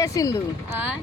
ए सिंधु आय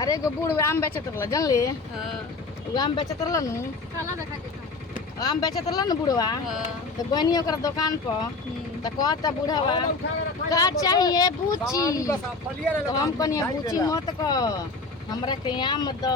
अरे एगो बूढ़ आम बेचत रहला जानली हां उ आम बेचत रहला नु काला देखा के आम बेचत रहला नु बुढ़वा तो गइनी ओकर दुकान पर तो कहता बुढ़वा का चाहिए बूची तो हम कनिया बूची मत क हमरा के आम द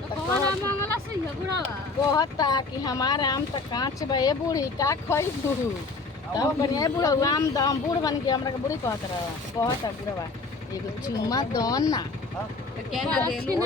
तो कौन आम मांगला से है बुढ़ावा कहता कि हमार आम तो कांच बा ए बूढ़ी का खइबू तो कनिया बुढ़वा आम द हम बूढ़ बन के हमरा के बूढ़ी कहता बुढ़वा एगो चुम्मा दो ना तो केना देलू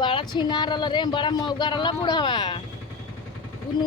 बड़ा छिना रहल रे बड़ा मौगा रहल बुढ़वा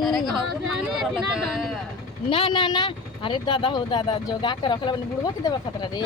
तारे घाव मांगे ना ना ना अरे दादा हो दादा जोगा के रखले बनी बुढ़वा के देवे खतरा रे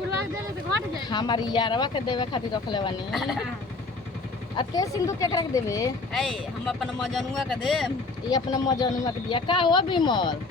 बुढ़वा देले तो घट जाए हमारी यारवा के देवे खातिर रखले बनी आ के सिंधु केकरा के देवे ए हम अपन मजनुआ के दे ये अपना मजनुआ के दिया का हो बिमल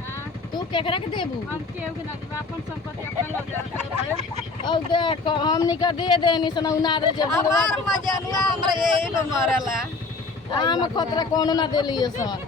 तू केकरा के देबू हम केहू के ना अपन संपत्ति अपन लो जा औ देख हमनी के दे देनी सना उना दे जे बुढ़वा हमार मजनुआ हमरा एगो मरला आम खतरा कोनो ना देलिए सन